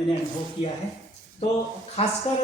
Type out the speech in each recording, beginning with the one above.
मैंने अनुभव किया है। तो खासकर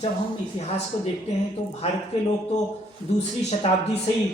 जब हम इतिहास को देखते हैं तो भारत के लोग तो दूसरी शताब्दी से ही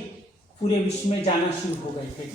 पूरे विश्व में जाना शुरू हो गए थे,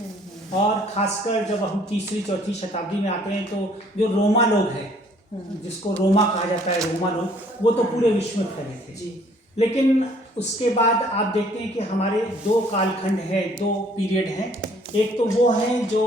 और खासकर जब हम तीसरी चौथी शताब्दी में आते हैं तो जो रोमा लोग हैं, जिसको रोमा कहा जाता है, रोमा लोग, वो तो पूरे विश्व में फैले थे। लेकिन उसके बाद आप देखते हैं कि हमारे दो कालखंड हैं, दो पीरियड हैं। एक तो वो हैं जो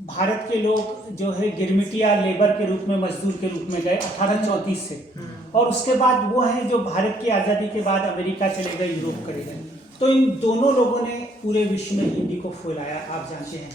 भारत के लोग जो है गिरमिटिया लेबर के रूप में, मजदूर के रूप में गए 1834 से, और उसके बाद वो हैं जो भारत की आज़ादी के बाद अमेरिका चले गए, यूरोप चले गए। तो इन दोनों लोगों ने पूरे विश्व में हिंदी को फैलाया, आप जानते हैं।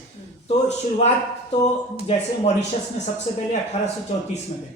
तो शुरुआत तो जैसे मॉरिशस में सबसे पहले 1834 में गए,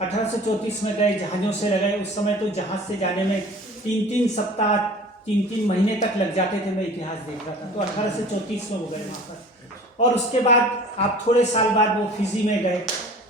1834 में गए, जहाज़ों से लगाए। उस समय तो जहाज़ से जाने में 3-3 सप्ताह, 3-3 महीने तक लग जाते थे, मैं इतिहास देख रहा था। तो 1834 में वो गए वहाँ पर, और उसके बाद आप थोड़े साल बाद वो फिजी में गए,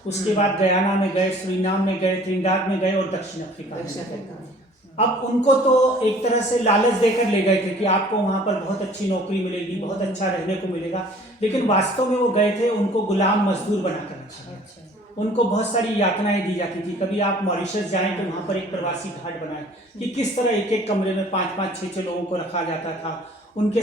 उसके बाद गयाना में गए, सुरीनाम में गए, त्रिनिदाद में गए और दक्षिण अफ्रीका में गए। अब उनको तो एक तरह से लालच देकर ले गए थे कि आपको वहाँ पर बहुत अच्छी नौकरी मिलेगी, बहुत अच्छा रहने को मिलेगा, लेकिन वास्तव में वो गए थे उनको गुलाम मजदूर बनाकर रखा गया। उनको बहुत सारी यातनाएं दी जाती थी। कभी आप मॉरिशस जाएं तो वहाँ पर एक प्रवासी घाट बनाए कि किस तरह एक एक कमरे में 5-5, 6-6 लोगों को रखा जाता था। उनके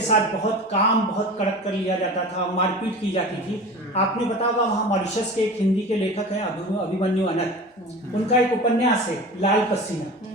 साथ बहुत काम बहुत कड़क कर लिया जाता था, मारपीट की जाती थी। आपने बताया होगा वहाँ मॉरिशस के एक हिंदी के लेखक हैं अभिमन्यु अनंत, उनका एक उपन्यास है लाल पसीना।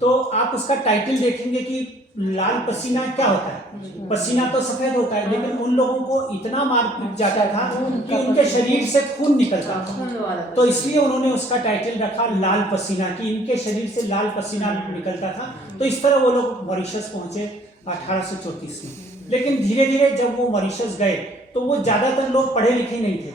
तो आप उसका टाइटल देखेंगे कि लाल पसीना क्या होता है। पसीना तो सफेद होता है, लेकिन उन लोगों को इतना मारपीट जाता था कि उनके शरीर से खून निकलता था। तो इसलिए उन्होंने उसका टाइटल रखा लाल पसीना, कि इनके शरीर से लाल पसीना निकलता था। तो इस तरह वो लोग मॉरिशस पहुंचे 1834 में। लेकिन धीरे धीरे जब वो मॉरिशस गए तो वो ज्यादातर लोग पढ़े लिखे नहीं थे,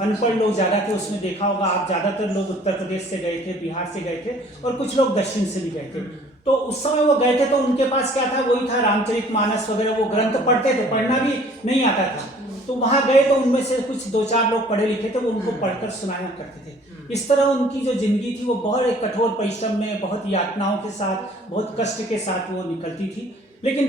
अनपढ़ लोग ज्यादा थे। उसमें देखा होगा आप, ज्यादातर लोग उत्तर प्रदेश से गए थे, बिहार से गए थे, और कुछ लोग दक्षिण से भी गए थे। तो उस समय वो गए थे तो उनके पास क्या था, वही था रामचरितमानस वगैरह, वो ग्रंथ पढ़ते थे, पढ़ना भी नहीं आता था। तो वहां गए तो उनमें से कुछ 2-4 लोग पढ़े लिखे थे, वो उनको पढ़कर सुनाया करते थे। इस तरह उनकी जो जिंदगी थी वो बहुत एक कठोर परिश्रम में, बहुत यातनाओं के साथ, बहुत कष्ट के साथ वो निकलती थी। लेकिन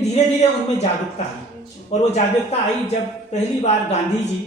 धीरे धीरे उनमें जागरूकता आई, और वो जागरूकता आई जब पहली बार गांधी जी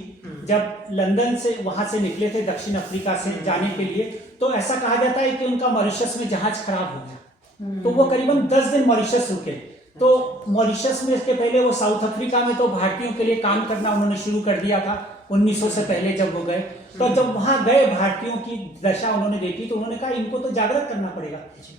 जब लंदन से वहां से निकले थे दक्षिण अफ्रीका से जाने के लिए। तो ऐसा कहा जाता है कि उनका मॉरिशस में जहाज खराब हो गया, तो वो करीबन 10 दिन मॉरिशस रुके। तो मॉरिशस में इसके पहले वो साउथ अफ्रीका में तो भारतीयों के लिए काम करना उन्होंने शुरू कर दिया था 1900 से पहले जब वो गए। तो जब वहां गए, भारतीयों की दशा उन्होंने देखी, तो उन्होंने कहा इनको तो जागृत करना पड़ेगा।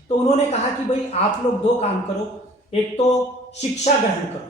तो उन्होंने कहा कि भाई आप लोग 2 काम करो, एक तो शिक्षा ग्रहण करो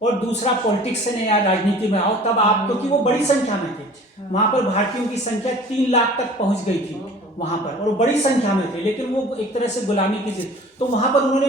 और दूसरा पॉलिटिक्स से नया राजनीति में आओ। तब आप, क्योंकि वो बड़ी संख्या में थे वहां पर, भारतीयों की संख्या 3 लाख तक पहुंच गई थी वहां पर, और वो बड़ी संख्या में थे, लेकिन वो एक तरह से गुलामी की थी। तो वहां पर उन्होंने,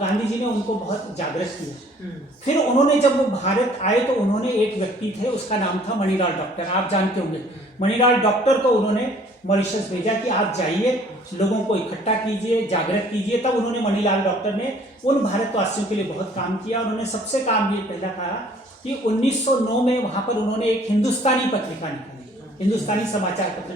गांधी जी ने उनको बहुत जागृत किया। फिर उन्होंने जब वो भारत आए तो उन्होंने एक व्यक्ति थे, उसका नाम था मणिलाल डॉक्टर, आप जानते होंगे। मणिलाल डॉक्टर को उन्होंने मॉरिशस भेजा कि आप जाइए, लोगों को इकट्ठा कीजिए, जागृत कीजिए। तब उन्होंने, मणिलाल डॉक्टर ने उन भारतवासियों के लिए बहुत काम किया। उन्होंने सबसे काम ये पहला कहा कि 1909 में वहां पर उन्होंने एक हिंदुस्तानी पत्रिका निकाली, हिंदुस्तानी समाचार पत्र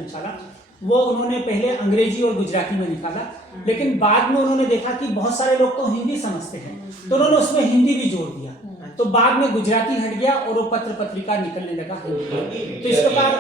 निकाला। वो उन्होंने पहले अंग्रेजी और गुजराती में निकाला, लेकिन बाद में उन्होंने देखा कि बहुत सारे लोग तो हिंदी समझते हैं, तो उन्होंने उसमें हिंदी भी जोड़ दिया। तो बाद में गुजराती हट गया और वो पत्र पत्रिका निकलने लगा हिंदी। तो इस प्रकार,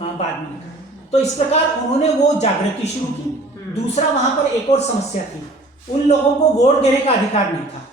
हाँ, बाद में। तो इस प्रकार उन्होंने वो जागृति शुरू की। दूसरा, वहां पर एक और समस्या थी, उन लोगों को वोट देने का अधिकार नहीं था।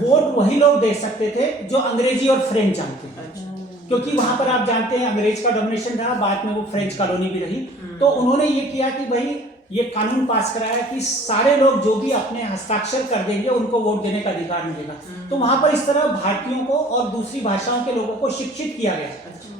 वोट वही लोग दे सकते थे जो अंग्रेजी और फ्रेंच जानते थे, क्योंकि वहां पर आप जानते हैं अंग्रेज का डोमिनेशन रहा, बाद में वो फ्रेंच कॉलोनी भी रही। तो उन्होंने ये किया कि भाई ये कानून पास कराया कि सारे लोग जो भी अपने हस्ताक्षर कर देंगे उनको वोट देने का अधिकार मिलेगा। तो वहां पर इस तरह भारतीयों को और दूसरी भाषाओं के लोगों को शिक्षित किया गया।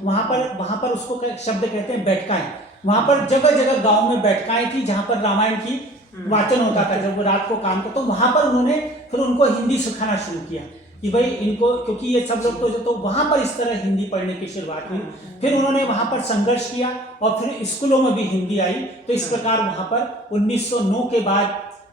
वहां पर उसको शब्द कहते हैं बैठकाएं। वहां पर जगह जगह गांव में बैठकाएं थी जहां पर रामायण की वाचन होता था जब वो रात को काम करते। तो वहां पर उन्होंने फिर उनको हिंदी सिखाना शुरू किया कि भाई इनको, क्योंकि ये सब लोग तो वहां पर इस तरह हिंदी पढ़ने की शुरुआत हुई। फिर उन्होंने वहां पर संघर्ष किया और फिर स्कूलों में भी हिंदी आई। तो इस प्रकार वहां पर 1909 के बाद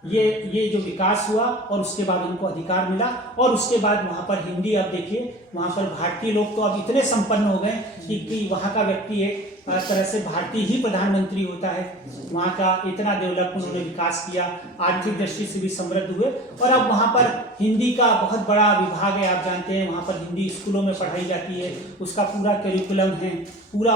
ये जो विकास हुआ और उसके बाद उनको अधिकार मिला। और उसके बाद वहां पर हिंदी, अब देखिए वहां पर भारतीय लोग तो अब इतने संपन्न हो गए कि वहां का व्यक्ति है तरह से भारतीय ही प्रधानमंत्री होता है। वहाँ का इतना डेवलप उन्होंने विकास किया, आर्थिक दृष्टि से भी समृद्ध हुए। और अब वहाँ पर हिंदी का बहुत बड़ा विभाग है, आप जानते हैं, वहाँ पर हिंदी स्कूलों में पढ़ाई जाती है, उसका पूरा करिकुलम है, पूरा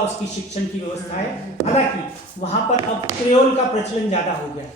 उसकी शिक्षण की व्यवस्था है। हालांकि वहाँ पर अब क्रेओल का प्रचलन ज़्यादा हो गया है,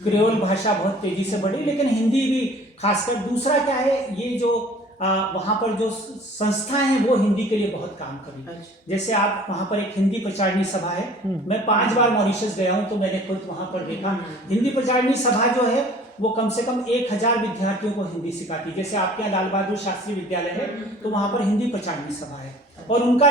क्रेओल भाषा बहुत तेजी से बढ़ी, लेकिन हिंदी भी खासकर। दूसरा क्या है, ये जो वहाँ पर जो संस्थाएं हैं वो हिंदी के लिए बहुत काम करी। जैसे आप वहाँ पर एक हिंदी प्रचारणी सभा है, मैं 5 बार मॉरिशस गया हूँ तो मैंने खुद वहाँ पर देखा। हिंदी प्रचारणी सभा जो है वो कम से कम 1000 विद्यार्थियों को हिंदी सिखाती है। जैसे आपके यहाँ लाल बहादुर शास्त्री विद्यालय है तो वहाँ पर हिंदी प्रचारणी सभा है, और उनका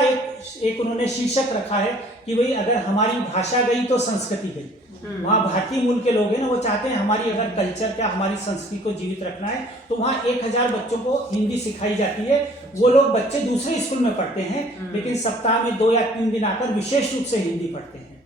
एक उन्होंने शीर्षक रखा है कि भाई अगर हमारी भाषा गई तो संस्कृति गई। वहाँ भारतीय मूल के लोग हैं ना, वो चाहते हैं हमारी अगर कल्चर क्या, हमारी संस्कृति को जीवित रखना है, तो वहाँ 1000 बच्चों को हिंदी सिखाई जाती है। वो लोग बच्चे दूसरे स्कूल में पढ़ते हैं, लेकिन सप्ताह में 2 या 3 दिन आकर विशेष रूप से हिंदी पढ़ते हैं।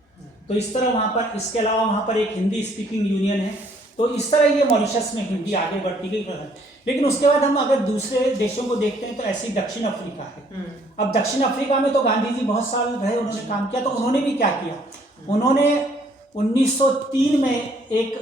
तो इस तरह वहाँ पर, इसके अलावा वहाँ पर एक हिंदी स्पीकिंग यूनियन है। तो इस तरह ये मॉरिशस में हिंदी आगे बढ़ती गई। लेकिन उसके बाद हम अगर दूसरे देशों को देखते हैं तो ऐसी दक्षिण अफ्रीका है। अब दक्षिण अफ्रीका में तो गांधी जी बहुत साल रहे, उन्होंने काम किया। तो उन्होंने भी क्या किया, उन्होंने 1903 में एक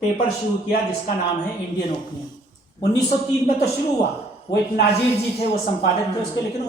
पेपर शुरू किया जिसका नाम है इंडियन ओपिनियन। 1903 में तो शुरू हुआ, वो एक नाजीर जी थे, वो संपादक थे उसके, लेकिन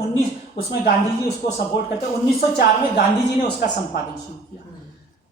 उसमें गांधी जी उसको सपोर्ट करते। 1904 में गांधी जी ने उसका संपादन शुरू किया।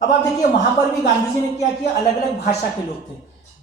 अब आप देखिए वहां पर भी गांधी जी ने क्या किया, अलग अलग भाषा के लोग थे,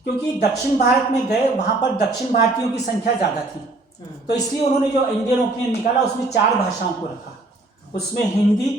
क्योंकि दक्षिण भारत में गए, वहां पर दक्षिण भारतीयों की संख्या ज्यादा थी, तो इसलिए उन्होंने जो इंडियन ओपिनियन निकाला उसमें 4 भाषाओं को रखा। उसमें हिंदी,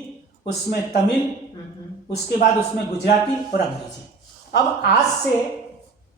उसमें तमिल, उसके बाद उसमें गुजराती और अंग्रेजी। अब आज से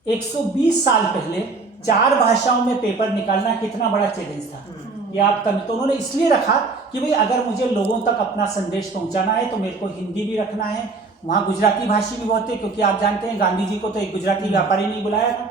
120 साल पहले 4 भाषाओं में पेपर निकालना कितना बड़ा चैलेंज था। ये आप तमिल, तो उन्होंने इसलिए रखा कि भाई अगर मुझे लोगों तक अपना संदेश पहुंचाना है तो मेरे को हिंदी भी रखना है। वहाँ गुजराती भाषी भी बहुत थे, क्योंकि आप जानते हैं गांधी जी को तो एक गुजराती व्यापारी नहीं बुलाया था,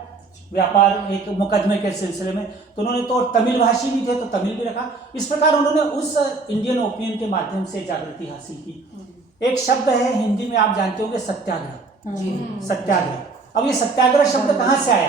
व्यापार एक मुकदमे के सिलसिले में, तो उन्होंने तो तमिल भाषी भी थे तो तमिल भी रखा। इस प्रकार उन्होंने उस इंडियन ओपिनियन के माध्यम से जागृति हासिल की। एक शब्द है हिंदी में, आप जानते होंगे, सत्याग्रह। सत्याग्रह, अब ये सत्याग्रह शब्द कहाँ से आया,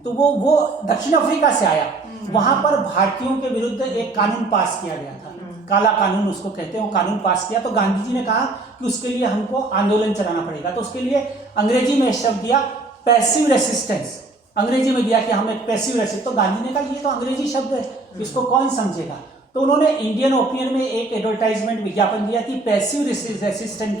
तो वो दक्षिण अफ्रीका से आया। वहां पर भारतीयों के विरुद्ध एक कानून पास किया गया था, काला कानून उसको कहते हैं। वो कानून पास किया तो गांधी जी ने कहा कि उसके लिए हमको आंदोलन चलाना पड़ेगा। तो उसके लिए अंग्रेजी में शब्द दिया पैसिव रेसिस्टेंस, अंग्रेजी में दिया कि हम एक पैसिव रेसिस्टेंस। तो गांधी ने कहा ये तो अंग्रेजी शब्द है, इसको कौन समझेगा। तो उन्होंने इंडियन ओपिनियन में एक एडवर्टाइजमेंट विज्ञापन दिया कि पैसिव रेसिस्टेंस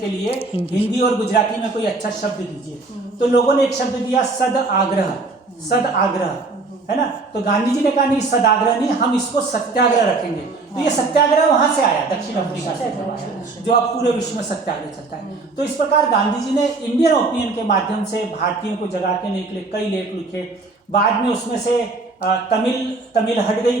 के लिए हिंदी और गुजराती में कोई अच्छा शब्द दीजिए। तो लोगों ने एक शब्द दिया सद आग्रह, सद आग्रह, है ना। तो गांधी जी ने कहा नहीं, सदाग्रह नहीं, हम इसको सत्याग्रह रखेंगे। तो ये सत्याग्रह वहां से आया, दक्षिण अफ्रीका से आया, जो अब पूरे विश्व में सत्याग्रह चलता है। तो इस प्रकार गांधी जी ने इंडियन ओपिनियन के माध्यम से भारतीयों को जगाने के लिए कई लेख लिखे। बाद में उसमें से तमिल हट गई,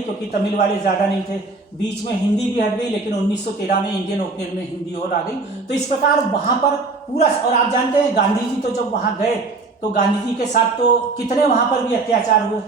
क्योंकि तमिल वाले ज्यादा नहीं थे। बीच में हिंदी भी हट गई, लेकिन 1913 में इंडियन ओपिनियन में हिंदी और आ गई। तो इस प्रकार वहां पर पूरा, और आप जानते हैं गांधी जी तो जब वहां गए तो गांधी जी के साथ तो कितने वहां पर भी अत्याचार हुए,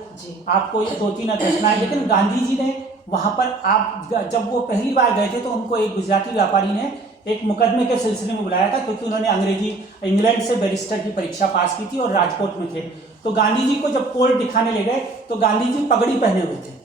आपको 2-3 घटनाएं। लेकिन गांधी जी ने वहां पर, आप जब वो पहली बार गए थे तो उनको एक गुजराती व्यापारी ने एक मुकदमे के सिलसिले में बुलाया था, क्योंकि उन्होंने अंग्रेजी इंग्लैंड से बैरिस्टर की परीक्षा पास की थी और राजकोट में थे। तो गांधी जी को जब कोर्ट दिखाने ले गए तो गांधी जी पगड़ी पहने हुए थे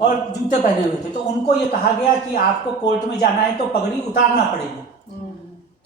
और जूते पहने हुए थे। तो उनको ये कहा गया कि आपको कोर्ट में जाना है तो पगड़ी उतारना पड़ेगी।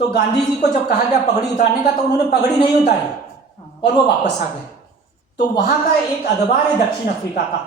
तो गांधी जी को जब कहा गया पगड़ी उतारने का तो उन्होंने पगड़ी नहीं उतारी और वो वापस आ गए। तो वहां का एक अखबार है दक्षिण अफ्रीका का,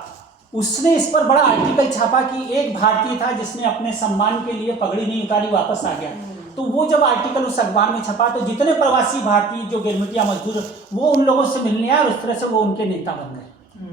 उसने इस पर बड़ा आर्टिकल छापा कि एक भारतीय था जिसने अपने सम्मान के लिए पगड़ी नहीं उतारी, वापस आ गया। तो वो जब आर्टिकल उस अखबार में छपा तो जितने प्रवासी भारतीय जो गिरमिटिया मजदूर, वो उन लोगों से मिलने आए और उस तरह से वो उनके नेता बन गए।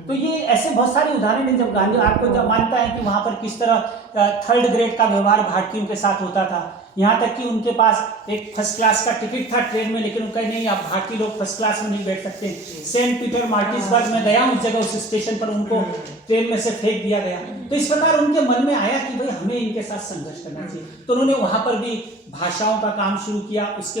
तो ये ऐसे बहुत सारे उदाहरण हैं। जब गांधी, आपको जब मानता है कि वहां पर किस तरह 3rd ग्रेड का व्यवहार भारतीयों के साथ होता था, यहाँ तक कि उनके पास एक फर्स्ट क्लास का टिकट था ट्रेन में, लेकिन उनका नहीं, आप भारतीय लोग फर्स्ट क्लास में नहीं बैठ सकते। सेंट पीटर मार्टिसबर्ग में गया उस जगह, उस स्टेशन पर उनको ट्रेन में से फेंक दिया गया। तो इस प्रकार उनके मन में आया कि भाई हमें इनके साथ संघर्ष करना चाहिए। तो उन्होंने वहां पर भी भाषाओं का काम शुरू किया। उसके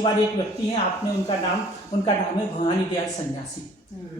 बाद एक व्यक्ति है, आपने उनका नाम है भवानी दयाल सन्यासी।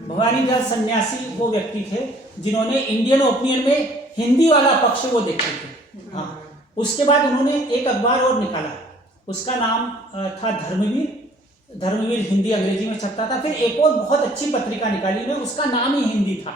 भवानी दयाल सन्यासी वो व्यक्ति थे जिन्होंने इंडियन ओपिनियन में हिंदी वाला पक्ष वो देखे थे। हाँ, उसके बाद उन्होंने एक अखबार और निकाला, उसका नाम था धर्मवीर, हिंदी अंग्रेजी में छपता था। फिर एक और बहुत अच्छी पत्रिका निकाली उन्होंने, उसका नाम ही हिंदी था,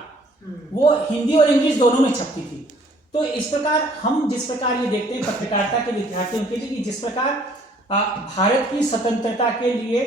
वो हिंदी और इंग्लिश दोनों में छपती थी। तो इस प्रकार हम जिस प्रकार ये देखते हैं पत्रकारिता के विद्यार्थियों के लिए कि जिस प्रकार भारत की स्वतंत्रता के लिए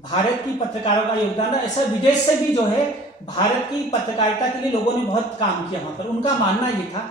भारत की पत्रकारों का योगदान है। ऐसा विदेश से भी जो है भारत की पत्रकारिता के लिए लोगों ने बहुत काम किया वहां पर। उनका मानना ये था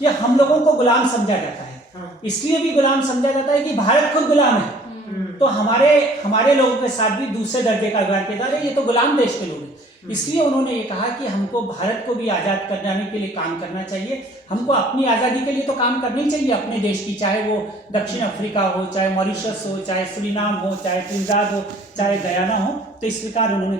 कि हम लोगों को गुलाम समझा जाता है, इसलिए भी गुलाम समझा जाता है कि भारत खुद गुलाम है, तो हमारे लोगों के साथ भी दूसरे दर्जे का व्यवहार किया जा रहा है, ये तो गुलाम देश के लोग हैं। इसलिए उन्होंने ये कहा कि हमको भारत को भी आजाद कराने के लिए काम करना चाहिए, हमको अपनी आजादी के लिए तो काम करनी चाहिए अपने देश की, चाहे वो दक्षिण अफ्रीका हो, चाहे मॉरिशस हो, चाहे सुरीनाम हो, चाहे ट्रिनिडाद हो, चाहे गयाना हो। तो इस प्रकार उन्होंने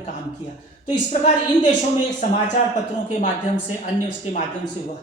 काम किया। तो इस प्रकार इन देशों में समाचार पत्रों के माध्यम से, अन्य उसके माध्यम से हुआ।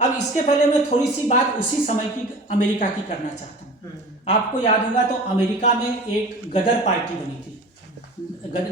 अब इसके पहले मैं थोड़ी सी बात उसी समय की अमेरिका की करना चाहता हूँ। आपको याद होगा तो अमेरिका में एक गदर पार्टी बनी थी,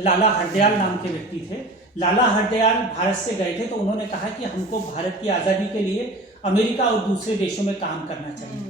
लाला हरदयाल नाम के व्यक्ति थे। लाला हरदयाल भारत से गए थे तो उन्होंने कहा कि हमको भारत की आज़ादी के लिए अमेरिका और दूसरे देशों में काम करना चाहिए।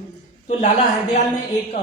तो लाला हरदयाल ने एक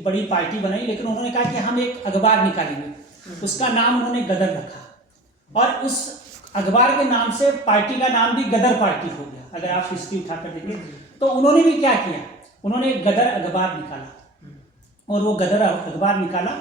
बड़ी पार्टी बनाई, लेकिन उन्होंने कहा कि हम एक अखबार निकालेंगे, उसका नाम उन्होंने गदर रखा और उस अखबार के नाम से पार्टी का नाम भी गदर पार्टी हो गया। अगर आप हिस्ट्री उठाकर देखें तो उन्होंने भी क्या किया, उन्होंने गदर अखबार निकाला और वो गदर अखबार निकाला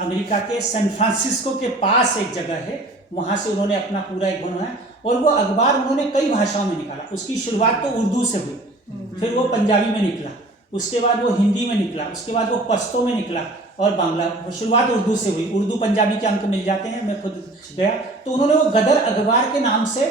अमेरिका के सैन फ्रांसिस्को के पास एक जगह है, वहां से उन्होंने अपना पूरा एक बनाया और वो अखबार उन्होंने कई भाषाओं में निकाला। उसकी शुरुआत तो उर्दू से हुई, फिर वो पंजाबी में निकला, उसके बाद वो हिंदी में निकला, उसके बाद वो पश्तो में निकला और बांग्ला। शुरुआत उर्दू से हुई, उर्दू पंजाबी के अंक मिल जाते हैं, मैं खुद गया। तो उन्होंने वो गदर अखबार के नाम से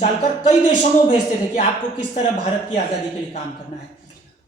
चलकर कई देशों में भेजते थे कि आपको किस तरह भारत की आज़ादी के लिए काम करना है।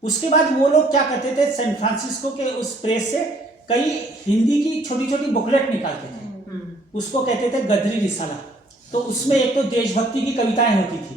उसके बाद वो लोग क्या करते थे, सैन फ्रांसिस्को के उस प्रेस से कई हिंदी की छोटी छोटी बुकलेट निकालते थे, उसको कहते थे गदरी रिसाला। तो उसमें एक तो देशभक्ति की कविताएं होती थी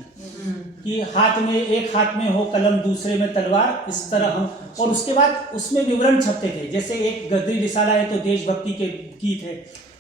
कि एक हाथ में हो कलम, दूसरे में तलवार, इस तरह हम, और उसके बाद उसमें विवरण छपते थे। जैसे एक गदरी रिसाला है तो देशभक्ति के गीत है,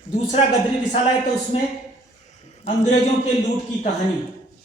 दूसरा गदरी रिसाला है तो उसमें अंग्रेजों के लूट की कहानी,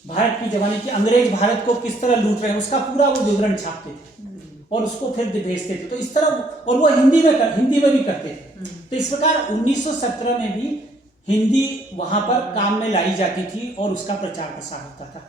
भारत की जवानी की, अंग्रेज भारत को किस तरह लूट रहे हैं, उसका पूरा वो विवरण छापते थे और उसको फिर भेजते थे। तो इस तरह, और वो हिंदी में भी करते थे। तो इस प्रकार 1917 में भी हिंदी वहां पर काम में लाई जाती थी और उसका प्रचार प्रसार होता था।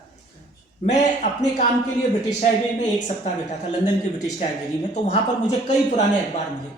मैं अपने काम के लिए ब्रिटिश लाइब्रेरी में एक सप्ताह बैठा था, लंदन की ब्रिटिश लाइब्रेरी में। तो वहां पर मुझे कई पुराने अखबार मिले।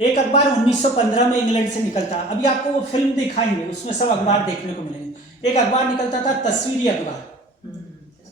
एक अखबार 1915 में इंग्लैंड से निकलता, अभी आपको वो फिल्म दिखाएंगे, उसमें सब अखबार देखने को मिलेंगे। एक अखबार निकलता था तस्वीरी अखबार,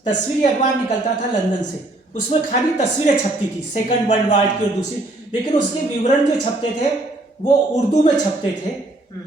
तस्वीरी अखबार निकलता था लंदन से, उसमें खाली तस्वीरें छपती थी सेकंड वर्ल्ड वार की और दूसरी, लेकिन उसके विवरण जो छपते थे वो उर्दू में छपते थे,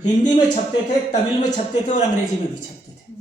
हिंदी में छपते थे, तमिल में छपते थे और अंग्रेजी में भी छपते थे।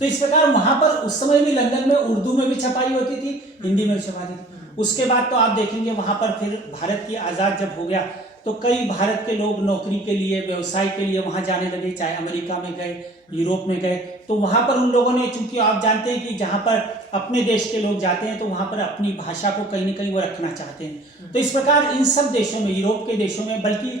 तो इस प्रकार वहां पर उस समय भी लंदन में उर्दू में भी छपाई होती थी, हिंदी में भी छपाई थी। उसके बाद तो आप देखेंगे वहां पर फिर भारत की आज़ाद जब हो गया तो कई भारत के लोग नौकरी के लिए, व्यवसाय के लिए वहां जाने लगे, चाहे अमेरिका में गए, यूरोप में गए। तो वहां पर उन लोगों ने, चूंकि आप जानते हैं कि जहां पर अपने देश के लोग जाते हैं तो वहां पर अपनी भाषा को कहीं ना कहीं वो रखना चाहते हैं। तो इस प्रकार इन सब देशों में, यूरोप के देशों में, बल्कि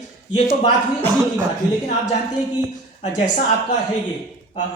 ये तो बात हुई अभी की बात हुई, लेकिन आप जानते हैं कि जैसा आपका है ये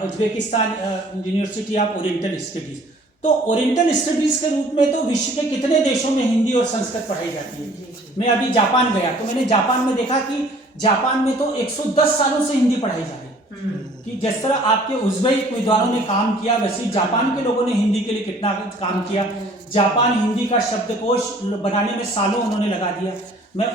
Uzbekistan university of oriental studies, तो ओरिएंटल स्टडीज के रूप में तो विश्व के कितने देशों में हिंदी और संस्कृत पढ़ाई जाती है। मैं अभी जापान गया तो मैंने जापान में देखा कि जापान में तो 110 सालों से हिंदी पढ़ाई जा रही है। कि जिस तरह आपके उज्बेक विद्वानों ने काम किया, वैसे जापान के लोगों ने हिंदी के लिए कितना काम किया। जापान हिंदी का शब्दकोश बनाने में सालों उन्होंने लगा दिया। मैं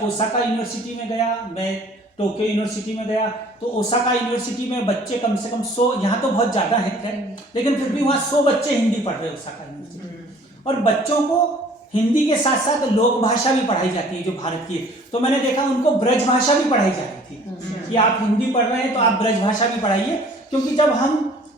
ओसाका यूनिवर्सिटी में गया, मैं टोक्यो यूनिवर्सिटी में गया, तो ओसाका यूनिवर्सिटी में बच्चे कम से कम 100, यहाँ तो बहुत ज़्यादा है लेकिन फिर भी वहाँ 100 बच्चे हिंदी पढ़ रहे हैं ओसाका यूनिवर्सिटी। और बच्चों को हिंदी के साथ साथ लोक भाषा भी पढ़ाई जाती है जो भारत की है। तो मैंने देखा उनको ब्रज भाषा भी पढ़ाई जा रही थी कि आप हिंदी पढ़ रहे हैं तो आप ब्रज भाषा भी पढ़ाइए, क्योंकि जब हम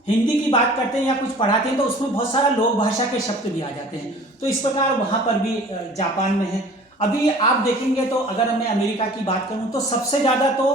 हिंदी की बात करते हैं या कुछ पढ़ाते हैं तो उसमें बहुत सारा लोक भाषा के शब्द भी आ जाते हैं। तो इस प्रकार वहाँ पर भी जापान में है। अभी आप देखेंगे तो अगर मैं अमेरिका की बात करूं तो सबसे ज़्यादा तो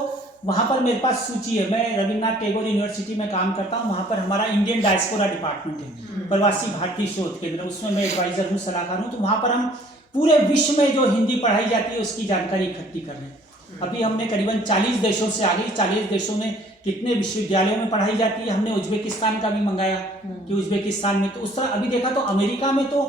वहाँ पर मेरे पास सूची है। मैं रविन्द्रनाथ टैगोर यूनिवर्सिटी में काम करता हूँ, वहाँ पर हमारा इंडियन डायस्पोरा डिपार्टमेंट है, प्रवासी भारतीय शोध केंद्र, उसमें मैं एडवाइजर हूँ, सलाहकार हूँ। तो वहाँ पर हम पूरे विश्व में जो हिंदी पढ़ाई जाती है उसकी जानकारी इकट्ठी कर रहे हैं। अभी हमने करीबन 40 देशों से आगे, 40 देशों में कितने विश्वविद्यालयों में पढ़ाई जाती है। हमने उज्बेकिस्तान का भी मंगाया कि उज्बेकिस्तान में, तो उस तरह अभी देखा तो अमेरिका में तो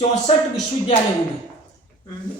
64 विश्वविद्यालयों में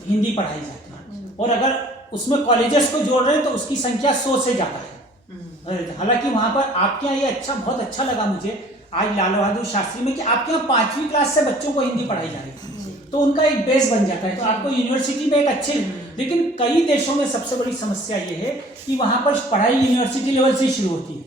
हिंदी पढ़ाई जाती है, और अगर उसमें कॉलेजेस को जोड़ रहे हैं तो उसकी संख्या 100 से ज्यादा है। हालांकि वहां पर आपके यहाँ ये बहुत अच्छा लगा मुझे आज लाल बहादुर शास्त्री में कि आपके यहाँ 5वीं क्लास से बच्चों को हिंदी पढ़ाई जा रही है। तो उनका एक बेस बन जाता है। तो आपको यूनिवर्सिटी में एक अच्छे, लेकिन कई देशों में सबसे बड़ी समस्या ये है कि वहाँ पर पढ़ाई यूनिवर्सिटी लेवल से शुरू होती है,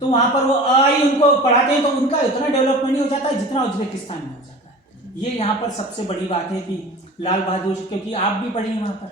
तो वहाँ पर वो आई उनको पढ़ाते हैं तो उनका इतना डेवलपमेंट नहीं हो जाता है जितना उज्बेकिस्तान में हो जाता है। ये यहाँ पर सबसे बड़ी बात है कि लाल बहादुर, क्योंकि आप भी पढ़ी वहाँ पर।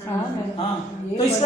हाँ, तो इस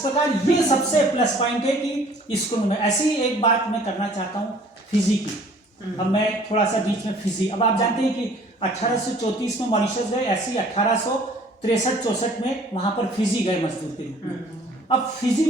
प्रकार ये सबसे प्लस पॉइंट है कि स्कूल में। ऐसी ही एक बात मैं करना चाहता हूँ फिजी की। अब मैं थोड़ा सा बीच में फिजी, अब आप जानते हैं कि 1834 में मॉरिशस गए, ऐसे ही 1863-64 में वहां पर फिजी गए मजदूर के रूप में। अब फिजी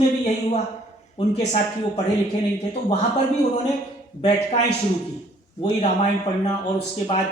में भी यही हुआ उनके साथ कि वो पढ़े लिखे नहीं थे, तो वहां पर भी उन्होंने बैठकाएं शुरू की, वही रामायण पढ़ना, और उसके बाद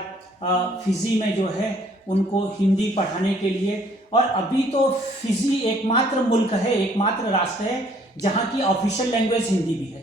फिजी में जो है उनको हिंदी पढ़ाने के लिए। और अभी तो फिजी एकमात्र मुल्क है, एकमात्र राष्ट्र है जहाँ की ऑफिशियल लैंग्वेज हिंदी भी है।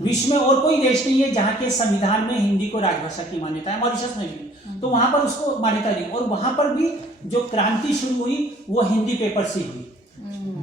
विश्व में और कोई देश नहीं है जहाँ के संविधान में हिंदी को राजभाषा की मान्यता है, मॉरिशस में भी, तो वहां पर उसको मान्यता दी। और वहां पर भी जो क्रांति शुरू हुई वो हिंदी पेपर से हुई।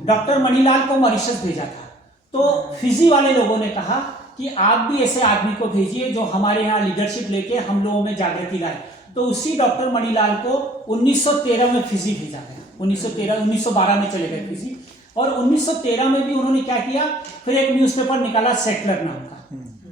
डॉक्टर मणिलाल को मॉरिशस भेजा था, तो फिजी वाले लोगों ने कहा कि आप भी ऐसे आदमी को भेजिए जो हमारे यहाँ लीडरशिप लेके हम लोगों में जागृति लाए। तो उसी डॉक्टर मणिलाल को 1913 में फिजी भेजा गया। 1912 में चले गए फिजी, और 1913 में भी उन्होंने क्या किया, फिर एक न्यूज़पेपर निकाला सेटलर नाम का।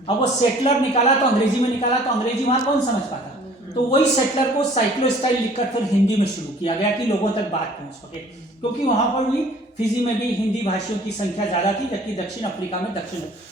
अब वो सेटलर निकाला तो अंग्रेजी में निकाला, तो अंग्रेजी वहां कौन समझ पाता, तो वही सेटलर को साइक्लो स्टाइल लिखकर फिर हिंदी में शुरू किया गया कि लोगों तक बात पहुंच सके, क्योंकि वहां पर भी फिजी में भी हिंदी भाषियों की संख्या ज्यादा थी, जबकि दक्षिण अफ्रीका में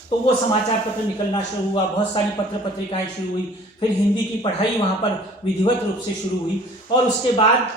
तो वो समाचार पत्र निकलना शुरू हुआ, बहुत सारी पत्र पत्रिकाएं शुरू हुई, फिर हिंदी की पढ़ाई वहां पर विधिवत रूप से शुरू हुई। और उसके बाद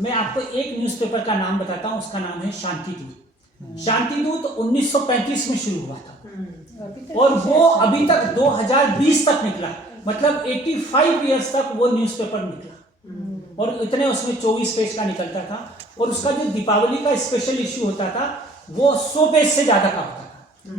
मैं आपको एक न्यूज़पेपर का नाम बताता हूँ, उसका नाम है शांतिदूत। शांतिदूत 1935 में शुरू हुआ था और वो अभी तक 2020 तक निकला, मतलब 85 ईयर्स तक वो न्यूज़पेपर निकला, और इतने उसमें 24 पेज का निकलता था। और उसका जो दीपावली का स्पेशल इश्यू होता था वो 100 पेज से ज्यादा का होता था।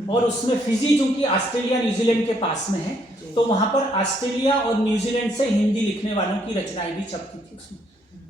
और उसमें फिजी चूंकि ऑस्ट्रेलिया न्यूजीलैंड के पास में है, तो वहां पर ऑस्ट्रेलिया और न्यूजीलैंड से हिंदी लिखने वालों की रचनाएं भी छपती थी उसमें।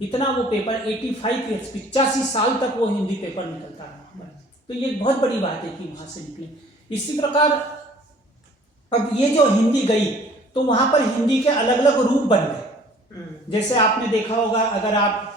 इतना वो पेपर 85 ईयर्स 85 साल तक वो हिंदी पेपर निकलता रहा। तो ये बहुत बड़ी बात है कि वहां से निकले। इसी प्रकार अब ये जो हिंदी गई तो वहां पर हिंदी के अलग अलग रूप बन गए। जैसे आपने देखा होगा, अगर आप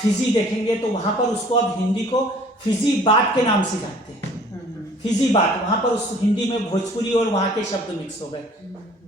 फिजी देखेंगे तो वहां पर उसको अब हिंदी को फिजी बात के नाम से जानते हैं। फिजी बात, वहां पर उस हिंदी में भोजपुरी और वहां के शब्द मिक्स हो गए।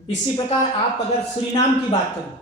इसी प्रकार आप अगर सुरीनाम की बात करो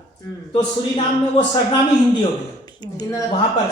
तो सुरीनाम में वो सरनामी हिंदी हो गई। वहां पर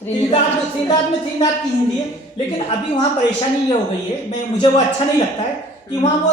त्रिनाद में त्रिनाद की हिंदी है, लेकिन अभी वहां परेशानी ये हो गई है, मुझे वो अच्छा नहीं लगता है कि वहां वो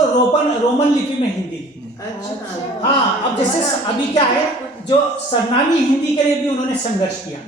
रोमन लिपि में हिंदी। अच्छा। हाँ, अब जैसे अभी क्या है, जो सरनामी हिंदी के लिए भी उन्होंने संघर्ष किया।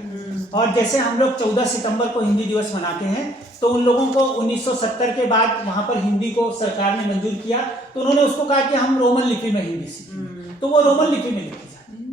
और जैसे हम लोग 14 सितंबर को हिंदी दिवस मनाते हैं, तो उन लोगों को 1970 के बाद वहां पर हिंदी को सरकार ने मंजूर किया, तो उन्होंने उसको कहा कि हम रोमन लिपि में हिंदी सीखेंगे, तो वो रोमन लिपि में लिखी जाती है।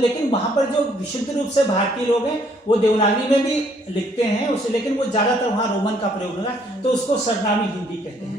लेकिन वहां पर जो विशुद्ध रूप से भारतीय लोग हैं वो देवनागरी में भी लिखते हैं उसे, लेकिन वो ज्यादातर वहां रोमन का प्रयोग होगा, तो उसको सरनामी हिंदी कहते हैं।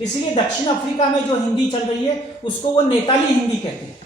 इसलिए दक्षिण अफ्रीका में जो हिंदी चल रही है उसको वो नेताली हिंदी कहते हैं,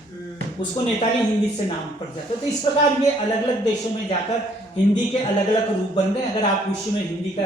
उसको नेताली हिंदी से नाम पड़ जाता है। तो इस प्रकार ये अलग अलग देशों में जाकर हिंदी के अलग अलग रूप बन गए, अगर आप विश्व में हिंदी का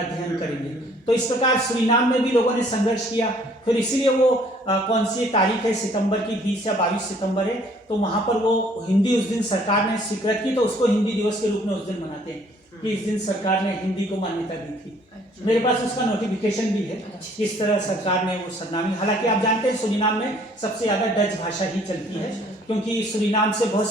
अध्ययन करेंगे तो। इस प्रकार सुरीनाम में भी लोगों ने संघर्ष किया, फिर इसीलिए वो कौन सी तारीख है, सितंबर की 20 या 22 सितंबर है, तो वहां पर वो हिंदी उस दिन सरकार ने स्वीकृत की, तो उसको हिंदी दिवस के रूप में उस दिन मनाते हैं कि इस दिन सरकार ने हिंदी को मान्यता दी थी। मेरे पास उसका नोटिफिकेशन भी है, किस तरह सरकार ने वो सरनामी। हालांकि आप जानते हैं सुरीनाम में सबसे ज्यादा डच भाषा ही चलती है, क्योंकि सुरीनाम से बहुत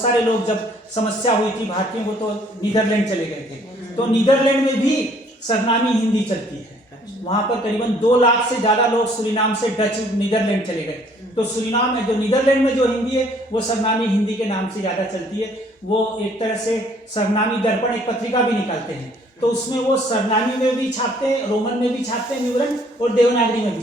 सारे लोग, जब समस्या हुई थी भारतीयों को, तो नीदरलैंड चले गए थे, तो नीदरलैंड में भी सरनामी हिंदी चलती है। वहां पर करीबन 2 लाख से ज्यादा लोग सुरीनाम से डच नीदरलैंड चले गए, तो सुरीनाम में जो नीदरलैंड में जो हिंदी है वो सरनामी हिंदी के नाम से ज्यादा चलती है। वो एक तरह से सरनामी दर्पण एक पत्रिका भी निकालते हैं, तो उसमें वो सरनामी में भी छापते हैं, रोमन में भी छापते हैं विवरण, और देवनागरी में भी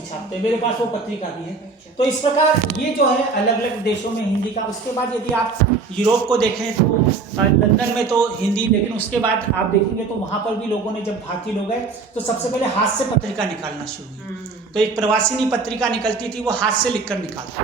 छापते हैं। मेरे पास वो पत्रिका भी है। तो इस प्रकार ये जो है अलग अलग देशों में हिंदी का। उसके बाद यदि आप यूरोप को देखें तो लंदन में तो हिंदी, लेकिन उसके बाद आप देखेंगे तो वहां पर भी लोगों ने, जब भारतीय लोग गए तो सबसे पहले हाथ से पत्रिका निकालना शुरू हुई। तो एक प्रवासिनी पत्रिका निकलती थी, वो हाथ से लिखकर निकालते।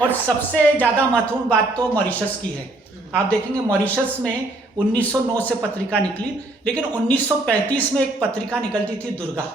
और सबसे ज्यादा महत्वपूर्ण बात तो मॉरिशस की है। आप देखेंगे मॉरिशस में 1909 से पत्रिका निकली, लेकिन 1935 में एक पत्रिका निकलती थी दुर्गा,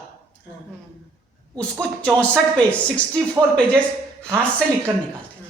उसको 64 पेज 64 पेजेस हाथ से लिखकर निकालते थे।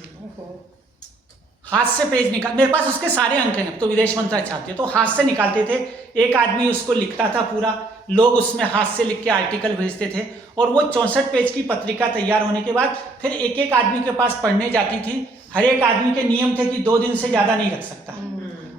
हाथ से पेज निकाल, मेरे पास उसके सारे अंक हैं, तो विदेश मंत्रालय छापते तो हाथ से निकालते थे, एक आदमी उसको लिखता था पूरा, लोग उसमें हाथ से लिख के आर्टिकल भेजते थे, और वो 64 पेज की पत्रिका तैयार होने के बाद फिर एक एक आदमी के पास पढ़ने जाती थी। हर एक आदमी के नियम थे कि 2 दिन से ज्यादा नहीं रख सकता,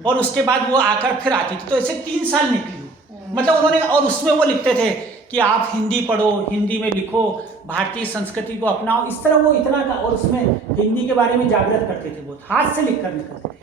और उसके बाद वो आकर फिर आती थी। तो ऐसे 3 साल निकली मतलब उन्होंने, और उसमें वो लिखते थे कि आप हिंदी पढ़ो, हिंदी में लिखो, भारतीय संस्कृति को अपनाओ, इस तरह वो इतना का, और उसमें हिंदी के बारे में जागृत करते थे, बहुत हाथ से लिख कर निकलते थे।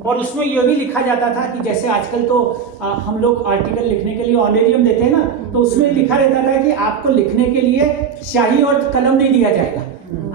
और उसमें यह भी लिखा जाता था कि जैसे आजकल तो हम लोग आर्टिकल लिखने के लिए ऑनरेरियम देते हैं ना, तो उसमें लिखा रहता था कि आपको लिखने के लिए स्याही और कलम नहीं दिया जाएगा,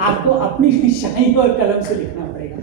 आपको अपनी स्याही और कलम से लिखना पड़ेगा।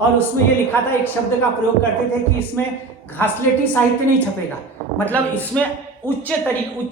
और उसमें ये लिखा था, एक शब्द का प्रयोग करते थे कि इसमें घासलेटी साहित्य नहीं छपेगा, मतलब इसमें उच्च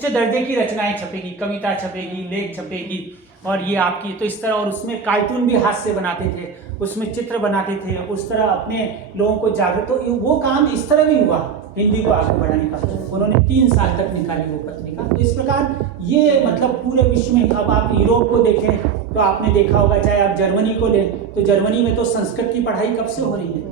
दर्जे की रचनाएं छपेगी, कविता छपेगी, लेख छपेगी, और ये आपकी तो इस तरह। और उसमें कार्टून भी हाथ से बनाते थे, उसमें चित्र बनाते थे, उस तरह अपने लोगों को जागृत, तो वो काम इस तरह भी हुआ हिंदी को आगे बढ़ाने का। उन्होंने 3 साल तक निकाली वो पत्रिका। तो इस प्रकार ये मतलब पूरे विश्व में, अब आप यूरोप को देखें तो आपने देखा होगा, चाहे आप जर्मनी को लें तो जर्मनी में तो संस्कृत की पढ़ाई कब से हो रही है,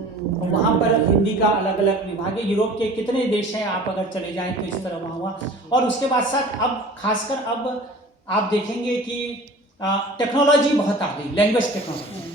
वहाँ पर हिंदी का अलग अलग विभाग है। यूरोप के कितने देश हैं, आप अगर चले जाएं तो इस तरह वहाँ हुआ। और उसके बाद साथ अब खासकर अब आप देखेंगे कि टेक्नोलॉजी बहुत आ गई, लैंग्वेज टेक्नोलॉजी।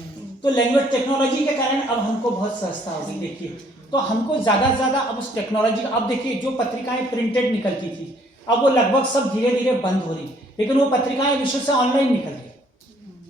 तो लैंग्वेज टेक्नोलॉजी के कारण अब हमको बहुत सस्ता हो गई। देखिए, तो हमको ज़्यादा से ज़्यादा अब उस टेक्नोलॉजी, अब देखिए जो पत्रिकाएं प्रिंटेड निकलती थी, अब वो लगभग सब धीरे धीरे बंद हो रही, लेकिन वो पत्रिकाएं विश्व से ऑनलाइन निकल रही।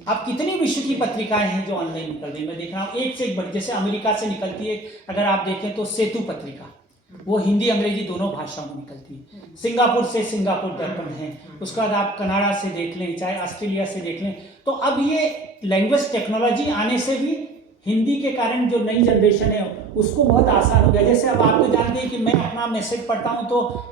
अब कितनी विश्व की पत्रिकाएं हैं जो ऑनलाइन निकल रही, मैं देख रहा हूँ एक से एक बड़ी। जैसे अमेरिका से निकलती है, अगर आप देखें तो सेतु पत्रिका, वो हिंदी अंग्रेजी दोनों भाषाओं में निकलती है। सिंगापुर से सिंगापुर दर्पण है, उसके बाद आप कनाडा से देख लें, चाहे ऑस्ट्रेलिया से देख लें। तो अब ये लैंग्वेज टेक्नोलॉजी आने से भी हिंदी के कारण जो नई जनरेशन है उसको बहुत आसान हो गया। जैसे अब आप तो जानते हैं कि मैं अपना मैसेज पढ़ता हूँ तो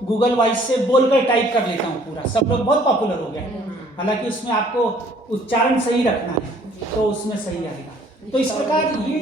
गूगल वॉइस से बोलकर टाइप कर लेता हूँ पूरा, सब लोग बहुत पॉपुलर हो गया। हालांकि उसमें आपको उच्चारण सही रखना है तो उसमें सही आएगा। तो इस प्रकार ये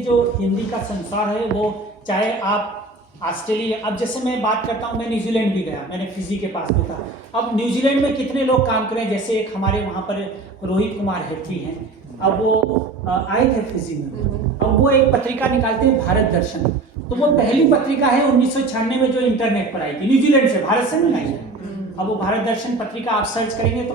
जो हिंदी का संसार है, वो चाहे आप ऑस्ट्रेलिया, अब जैसे मैं बात करता हूँ, मैं न्यूजीलैंड भी गया, मैंने फिजी के पास में था। अब न्यूजीलैंड में कितने लोग काम करें, जैसे एक हमारे वहाँ पर रोहित कुमार हेत्री हैं, अब वो आए थे फिजी में। अब वो एक पत्रिका निकालते हैं भारत दर्शन, तो वो पहली पत्रिका है 1996 में जो इंटरनेट पर आई थी, न्यूजीलैंड से, भारत से नहीं आई है। अब वो भारत दर्शन पत्रिका आप सर्च करेंगे तो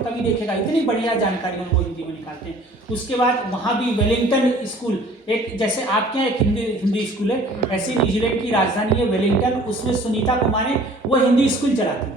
कभी देखेगा, इतनी बढ़िया जानकारी उनको हिंदी में निकालते हैं। उसके बाद वहाँ भी वेलिंगटन स्कूल, एक जैसे आपके यहाँ एक हिंदी स्कूल है, ऐसी न्यूजीलैंड की राजधानी है वेलिंगटन, उसमें सुनीता कुमार है, वो हिंदी स्कूल चलाती है।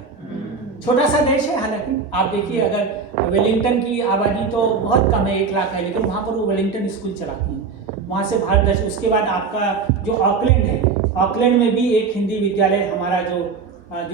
छोटा सा देश है, हालांकि आप देखिए अगर वेलिंगटन की आबादी तो बहुत कम है, 1 लाख है, लेकिन वहाँ पर वो वेलिंगटन स्कूल चलाती है, वहाँ से भारत दर्शन। उसके बाद आपका जो ऑकलैंड है, ऑकलैंड में भी एक हिंदी विद्यालय हमारा जो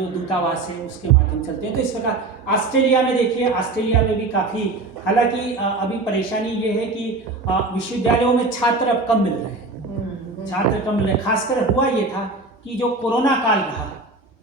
दूतावास है उसके माध्यम चलते हैं। तो इस प्रकार ऑस्ट्रेलिया में देखिए, ऑस्ट्रेलिया में भी काफ़ी, हालांकि अभी परेशानी ये है कि विश्वविद्यालयों में छात्र अब कम मिल रहे हैं, छात्र कम मिल रहे हैं। खासकर हुआ ये था कि जो कोरोना काल रहा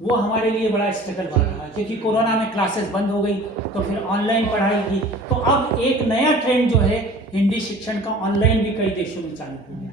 वो हमारे लिए बड़ा स्ट्रगल बन रहा, क्योंकि कोरोना में क्लासेस बंद हो गई, तो फिर ऑनलाइन पढ़ाई की। तो अब एक नया ट्रेंड जो है हिंदी शिक्षण का, ऑनलाइन भी कई देशों में चालू हो गया।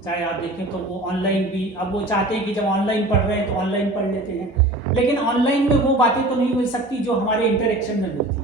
चाहे आप देखें तो वो ऑनलाइन भी, अब वो चाहते हैं कि जब ऑनलाइन पढ़ रहे हैं तो ऑनलाइन पढ़ लेते हैं, लेकिन ऑनलाइन में वो बातें तो नहीं मिल सकती जो हमारे इंटरेक्शन में मिलती है,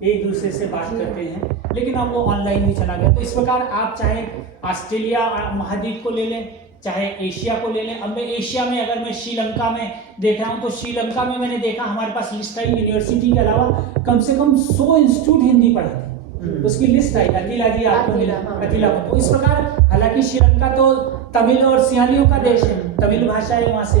एक दूसरे से बात करते हैं, लेकिन अब वो ऑनलाइन भी चला गया। तो इस प्रकार आप चाहे ऑस्ट्रेलिया महाद्वीप को ले लें, चाहे एशिया को ले लें। अब मैं एशिया में, अगर मैं श्रीलंका में देख रहा हूँ तो श्रीलंका में मैंने देखा हमारे पास लिस्ट आई, यूनिवर्सिटी के अलावा कम से कम 100 इंस्टीट्यूट हिंदी पढ़ाते हैं, उसकी लिस्ट आई, अतिला जी आपको मिला, अतिला को। तो इस प्रकार, हालांकि श्रीलंका तो तमिल और सियालियों का देश है, तमिल भाषा है, वहाँ से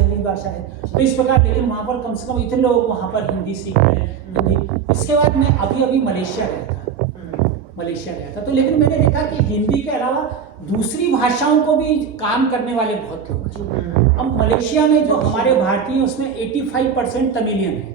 हिंदी भाषा है, तो इस प्रकार, लेकिन वहाँ पर कम से कम इतने लोग वहाँ पर हिंदी सीख रहे हैं हिंदी। इसके बाद मैं अभी मलेशिया गया था, तो लेकिन मैंने देखा कि हिंदी के अलावा दूसरी भाषाओं को भी काम करने वाले बहुत लोग हैं। अब मलेशिया में जो हमारे भारतीय हैं उसमें 85% तमिलियन है।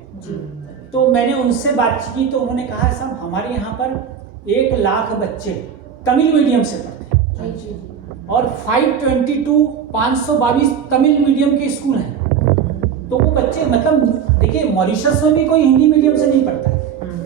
तो मैंने उनसे बातचीत की तो उन्होंने कहा, साहब हमारे यहाँ पर 1 लाख बच्चे तमिल मीडियम से पढ़ते हैं और 522 तमिल मीडियम के स्कूल हैं। तो वो बच्चे, मतलब देखिए, मॉरिशस में भी कोई हिंदी मीडियम से नहीं पढ़ता है,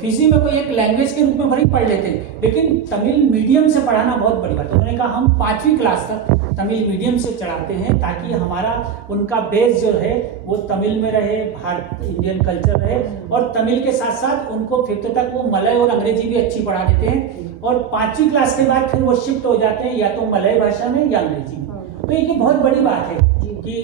फिजी में कोई एक लैंग्वेज के रूप में भले पढ़ लेते हैं, लेकिन तमिल मीडियम से पढ़ाना बहुत बड़ी बात है। उन्होंने कहा हम 5वीं क्लास तक तमिल मीडियम से चढ़ाते हैं ताकि हमारा उनका बेस जो है वो तमिल में रहे, भारत इंडियन कल्चर रहे, और तमिल के साथ साथ उनको 5th तक वो मलय और अंग्रेजी भी अच्छी पढ़ा देते हैं, और 5वीं क्लास के बाद फिर वो शिफ्ट हो जाते हैं या तो मलय भाषा में या अंग्रेजी में। तो ये बहुत बड़ी बात है कि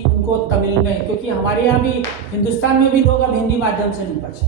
उनको तमिल में, क्योंकि हमारे यहाँ भी हिंदुस्तान में भी लोग अब हिंदी माध्यम से नहीं पढ़ते,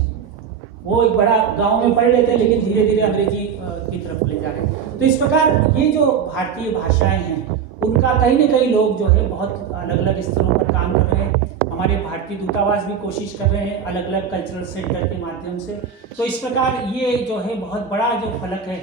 वो एक बड़ा गांव में पढ़ लेते हैं लेकिन धीरे धीरे अंग्रेजी की तरफ ले जा रहे हैं। तो इस प्रकार ये जो भारतीय भाषाएं हैं उनका कहीं ना कहीं लोग जो है बहुत अलग अलग स्तरों पर काम कर रहे हैं। हमारे भारतीय दूतावास भी कोशिश कर रहे हैं अलग अलग कल्चरल सेंटर के माध्यम से। तो इस प्रकार ये जो है बहुत बड़ा जो फलक है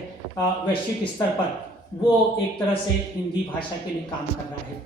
वैश्विक स्तर पर, वो एक तरह से हिंदी भाषा के लिए काम कर रहा है।